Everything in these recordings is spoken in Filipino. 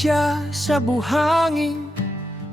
siya sa buhangin,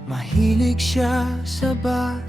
mahilig siya sa bar.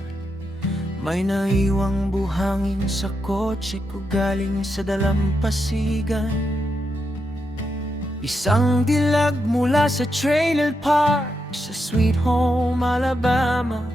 May naiwang buhangin sa kotse ko galing sa dalampasigan. Isang dilag mula sa trailer park sa Sweet Home, Alabama.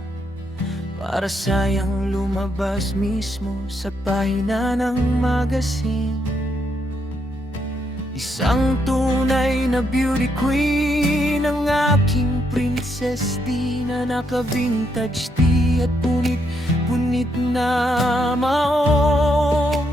Para sayang lumabas mismo sa pahina ng magazine. Isang tunay na beauty queen, ang aking princess di na naka-vintage tee at punit na maong.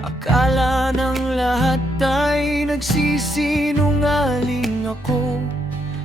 Akala ng lahat ay nagsisinungaling ako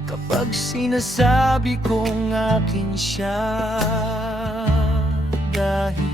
kapag sinasabi kong akin siya, dahil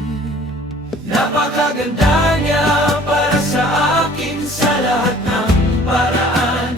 napakaganda niya para sa akin sa lahat ng paraan.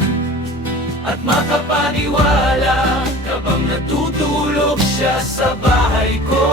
At makapaniwala kapag natutulog siya sa bahay ko.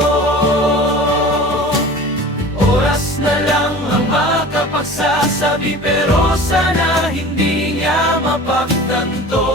Oras na lang ang makapagsasabi, pero sana hindi niya mapagtanto.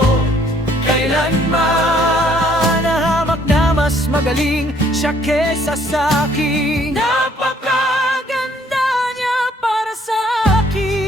Kailanman nahamak na mas magaling siya kesa sa'kin. Napakaganda niya para sa'kin.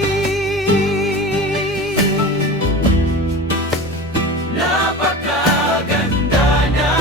Napakaganda niya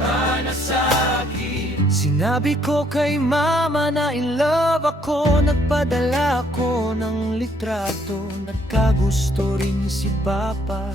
para sa'kin. Sinabi ko kay mama na in love ako, nagpadala ko ng litrato. Nagkagusto rin si papa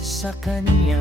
sa kanya.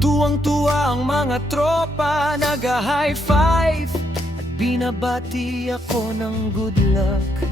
Tuwang-tuwa ang mga tropa, nag-high five at binabati ako ng good luck.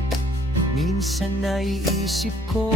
Minsan naiisip ko,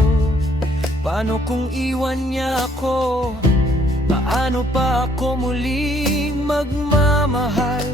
paano kung iwan niya ako? Paano pa ako muling magmamahal?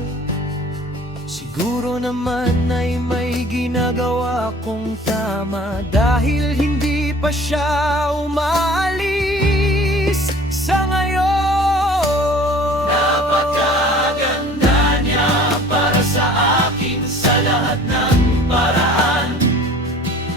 Siguro naman ay may ginagawa akong tama, dahil hindi pa siya umaalis sa ngayon. Napakaganda niya para sa akin sa lahat ng paraan.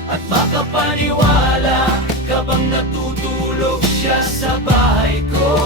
At makapaniwala kapag natutulog siya sa bahay ko.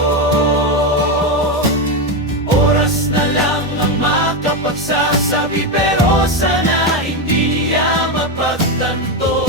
Oras na lang ang makapagsasabi, pero sana hindi niya mapagtanto.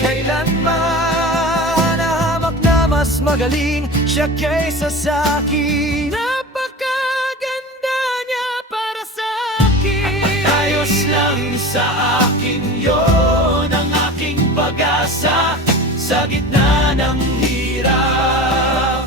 Kailanman nahamak na mas magaling siya kaysa sa'kin. Napakaganda niya para sa'kin. Ayos lang sa akin yon, ang aking pag-asa sa gitna ng hirap.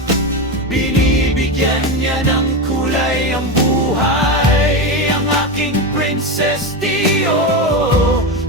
Binibigyan niya ng kulay ang buhay, ang aking princess Dio.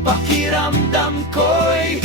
Pakiramdam ko'y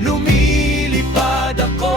lumilipad ako.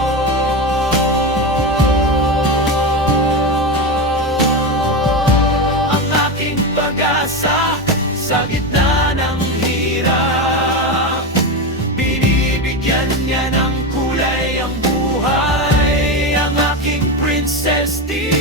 Ang aking pag-asa sa gitna ng hirap. Binibigyan niya ng kulay ang buhay, ang aking princess Dio.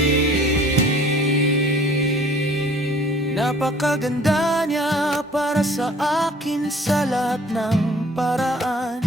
Napakaganda niya para sa akin sa lahat ng paraan.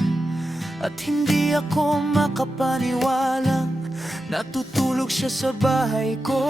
At hindi ako makapaniwalang natutulog siya sa bahay ko.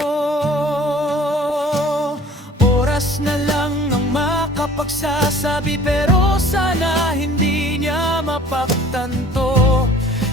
Oras na lang ang makapagsasabi, pero sana hindi niya mapagtanto.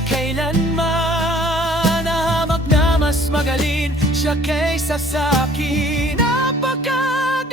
Kailanman nahamak na mas magaling siya kaysa sa'kin. Napakaganda